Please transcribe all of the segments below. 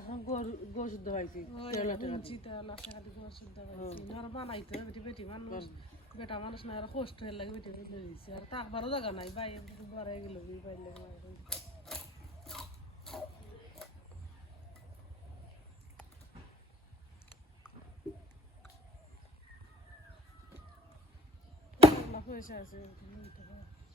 এখন গো শুদ্ধ পাইছি বেটি মানুষ বেটা মানুষ না আর কষ্ট হয়ে লাগে বেটি দিয়েছি আর তাকবারও জায়গা নাই বাই বাড়াই গেল বাইলে পয়সা আছে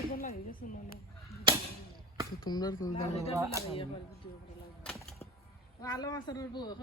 এখন লাগে গেছে না তোমরা আলো মাছের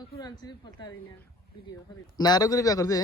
কুরআন শরীফ পড়তারি না ভিডিও করে না আরো করে বিয়া করছে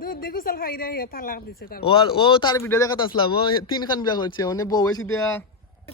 দুধ দেখু সাল খাই রে তালাক দিছে তার ও তার ভিডিও দেখাত আসলাম ও তিনখান বিয়া করছে ওনে বউ এসে দেয়া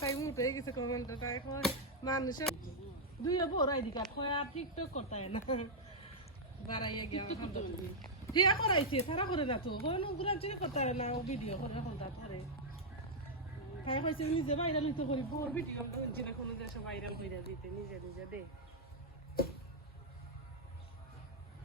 তাই মুতে গেছে কমেন্ট তাই কয় মানুষ দুই বড় আইডি কার্ড কয় আর টিকটক করতে না বাড়াইয়া গিয়া ঠিক করাইছে সারা করে না তো কোন কুরআন শরীফ পড়তারে না ভিডিও করে হলদা করে তাই কইছে নিজে ভাইরাল হইতে করি বড় ভিডিও আমরা কোনো দেশে ভাইরাল হইরা দিতে নিজে নিজে দে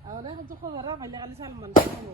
ahora con tu juego rama y le ganas al manzano.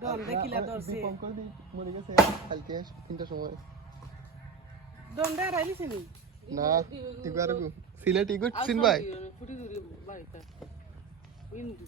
¿Dónde kila dorse? মরে গেছে কালকে 3টার সময় ¿Dónde era el cine? না একবার গো সিলেট ইগো চিন ভাই ফুটি দূরে বাড়িটা ইন্দু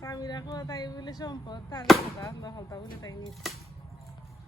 Samira ko tayo bile সম্পদ তার কথা আল্লাহ হলতা বলে তাই নি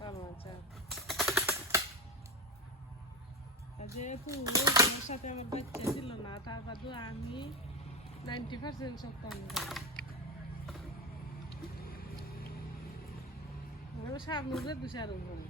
ভালো আছে যেহেতু ওর সাথে আমার বাচ্চা ছিল না তারপর তো আমি 90% সব কম যাবো সামনে দুশার উপরে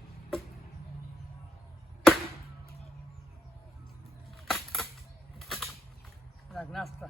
নাস্তা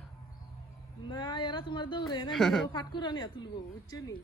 না এরা তোমার দৌড়ে না ফাট করে নিয়ে তুলবো বুঝছো নি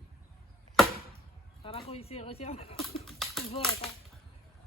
তারা কইছে